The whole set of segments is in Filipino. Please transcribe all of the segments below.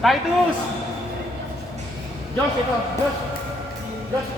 Titus! Josh, ito. Josh. Josh.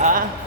Ah?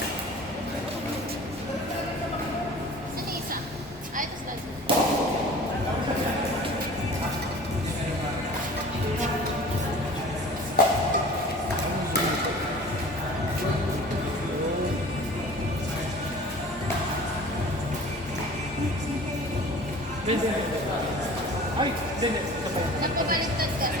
Ay, hindi. Ito pa yan. Napabaliktad kasi.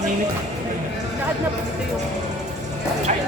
Ang init. Lahat na po dito yung... Ay.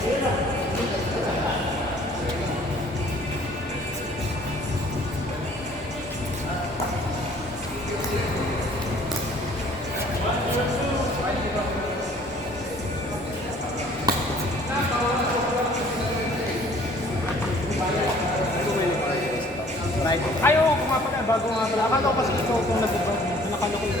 Ayaw, kumapag bago nga pala. Akala ko kasi ito kung nag-iba. Nakala ko yung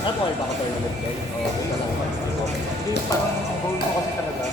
Ako ay baka tayo ulit kayo. Oo, ito lang ba? Hindi, parang ang goal ko kasi talaga,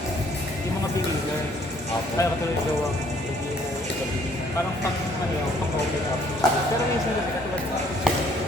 yung mga beginner. Kaya katulad yung jowa, beginner. Parang pang-open up. Pero minsan kasi katulad,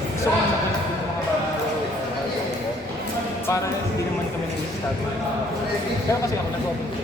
gusto ko na maghanap din ng mga bagong para hindi naman kami nag-study. Pero kasi ako nag-open ko.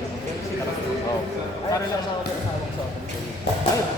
Para lang sa open sa abang sa open. Ayun.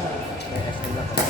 May SM lang kami.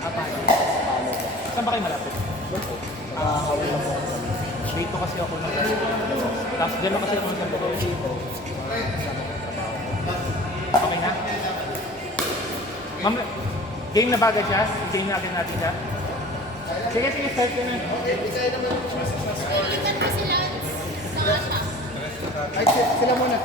Paano? Paano ba? Saan ba kayo malapit? Doon po. Nakakawin lang po kami. Dito kasi ako nag tapos dyan lang kasi ako nag Okay na? Ma'am, game na bagay siya? Game na agad natin siya? Sige, start ka na. Ilan pa sila sa kasa? Ay, sila muna.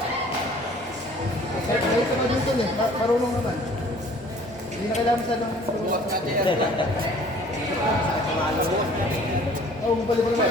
Ay, ito na dito eh. Marunong naman. Hindi na kailangan sa nang... Buwag natin yan. Oo, mabali pa naman.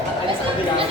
Nakakalas ko bilangan.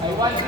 I want to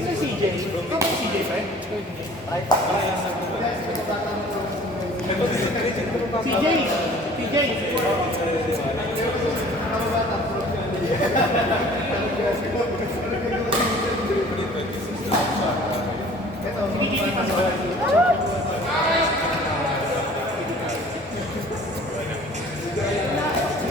sino si CJ? Ikaw ba yung CJ, friend? CJ! CJ!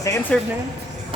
Second serve na yun.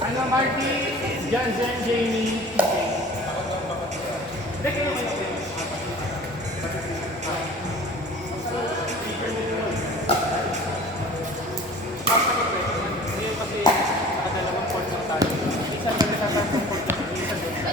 Ano, Marty? Jan, Jamie, CJ.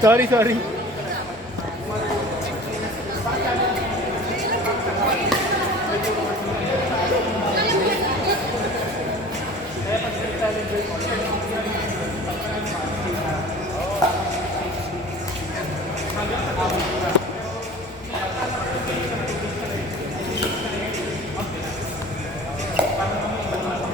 Sorry.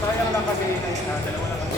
Sayang lang kasi dalawa lang kasi.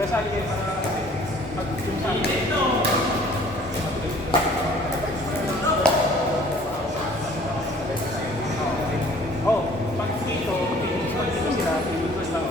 Kaya sali kayo para pag yung sali. Oh, pag dito sila, first lang.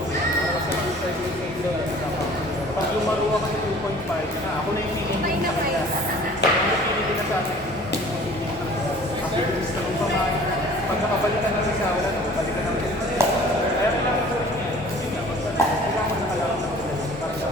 Pag lumaro ako ng 2.5, na ako na yung hingin May na kanila. price. Hindi nila sa akin. Ang bilis na kung pamaan. Pag nakabalikan na siya, wala na, balikan na ulit. Kaya kailangan ko rin yan. Kailangan mo nakalaman ng sila. Para sa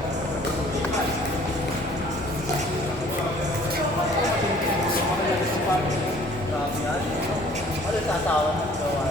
Ano sasawa ng gawa?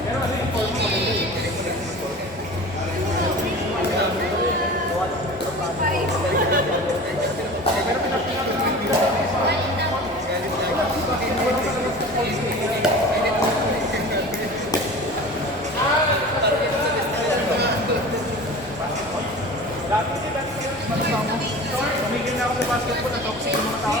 Tumigil na ako sa basketball, na-toxic yung mga tao.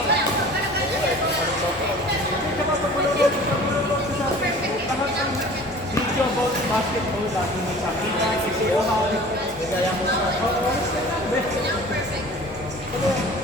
Video about basketball, lagi may sakita, sisiyohan.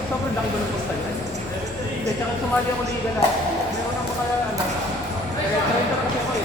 Sobrang laki ko ng postal yan. Hindi, tsaka sumali ako liga na. Meron ng mga ano. Kaya try ko kasi ako eh.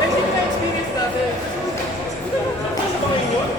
Hindi ko na-experience dati. Gusto ko yun.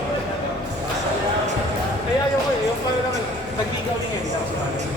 Kaya yung ko eh, yung parang nag-ligaw ni Emil ako sa akin.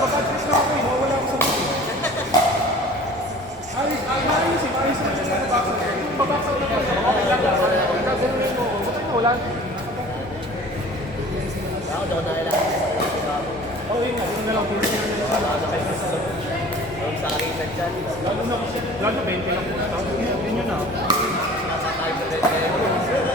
Pagka-dress na ako eh, wala ako sa mga. Ayos na babaksaw na pala. Okay lang lang. Gagawin mo. Bakit mo wala? Ako daw na kailangan. Oo yun nga, yun na lang. Sa akin dyan. Lalo 20 lang po. Yun yun na. Nasa tayo sa rin.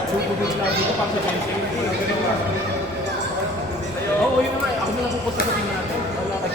Bububig lagi ko pang sa 20. Oo yun naman. Ako na lang pupunta sa team natin. Wala ka.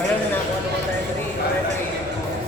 Kaya na ako ano mga referee.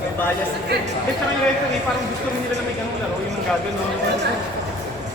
Yung bias. Eh, tsaka yung referee, parang gusto rin nila na may ganun laro, yung gagano.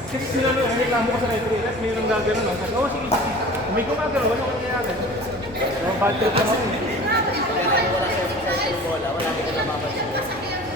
Kasi sila nung reklamo ko sa referee, at mayroong gagano. Sabi, oh, sige, sige. Kung may gumagano, wala kang nangyayari. So, bad trip lang ako. Wala din na mapapansin.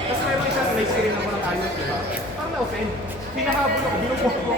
Tapos mayroong isang race rin ako ng ayos, di ba? Parang na-offend. Hinahabol ako, binubuhat ko.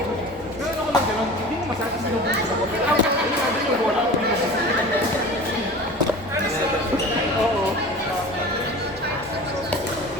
Gano'n ako lang gano'n, hindi mo masakit, binubuhat ako. Ako, hindi nga din yung bola ko, binubuhat ako. Oo.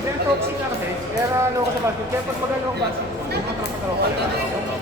Then toxic na kasi, kaya ano ko sa basket, kaya pag magano ako basket, yung mga tropa-tropa,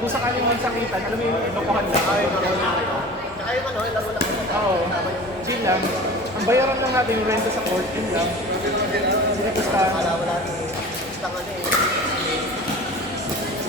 kung sakaling man sakitan, alam mo yung lokohan lang, ay, Tsaka yung ano, laro lang. oo, chill lang. Ang bayaran lang natin yung renta sa court, yun lang. Sinapustahan. Wala din. Lang ano eh.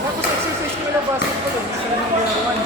Tapos exercise ko lang basketball, hindi sila nang laruan.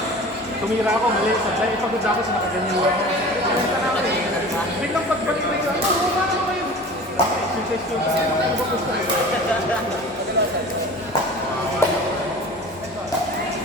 Tumira ako, mali, sablay, ipagod ako sa nakaganyan lang. Pinunta na ako eh. Biglang pagbalik ko yun, oo, ano kayo? Exercise ko, ano ba gusto ko?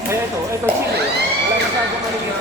Kaya ito chill eh. Wala masyadong maligit.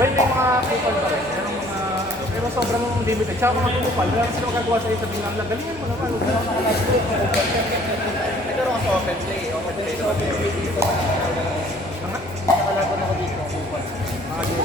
Well, may mga kupal pa rin. Pero sobrang limited. Tsaka mga kupal, wala kasi magagawa sa'yo sa biglang lang. Galingan mo naman, huwag na makalaglit. Pero kasi open play. Open play. Tanga? Nakalaban ako dito. Mga dito.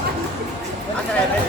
Ah, sa level.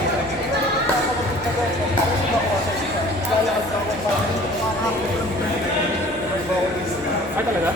Ay talaga?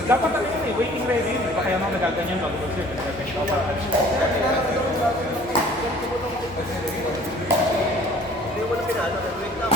Dapat ano yun eh, waiting ready yun. Diba kaya mga nagaganyan bago mag-sir. Nagaganyan ka pa. Hindi mo na pinalo. Nag-wait lang.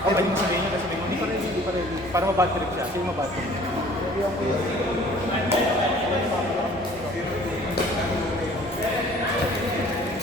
Oh, pwede mo sabihin niya kasi hindi pa ready, hindi pa ready. Para mabad trip siya. Sige mabad trip.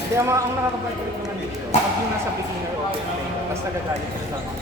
Kaya ang nakakabad trip naman dito, pag yung nasa beginner open play, tapos nagagalit siya sa akin.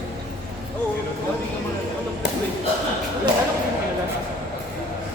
Oo. Ano kung hindi mo nalala?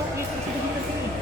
Bakit? Kasi beginner ka eh.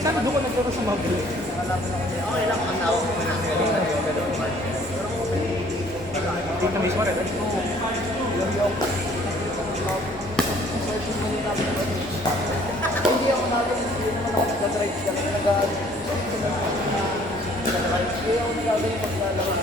Sana doon ko nagkaroon sa mga blue. Okay lang. Asawa ko na. Dito mismo rin. Hindi ako nag-drive ka na nag-drive. Hindi ako nag-drive paglalaro.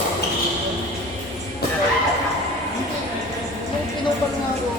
Yung pinupal nga ako,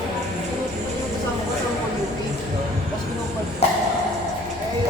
pinupasama ko sa mga UP. Tapos pinupal ko. Eh,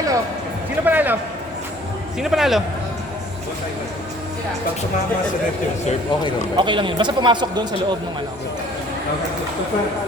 panalo? Sino panalo? Sino panalo? Pag sumama sa net yung serve, okay lang ba? Okay lang yun. Basta pumasok doon sa loob ng ano.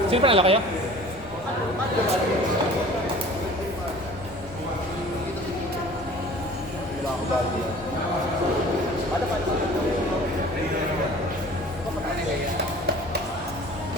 Sino panalo kaya?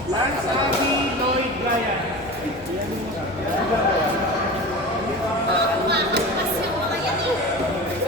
Lance Abby Lloyd Ryan. Makakampas yung mga yan eh.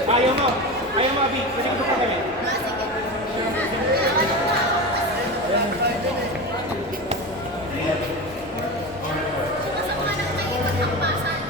Ayaw mo, Abby. Pwede ka pa kami. Ah, sige. Sumasama ng kayo sa kapasan.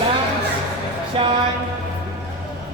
Lance Sean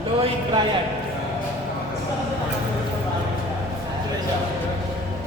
Lloyd Ryan.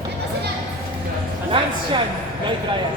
Ito sila. Lance Sean Lloyd Ryan.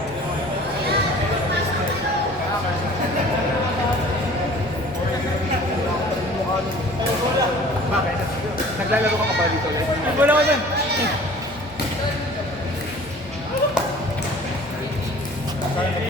Bakit? Naglalaro ka pa ba dito? Wala ka dyan.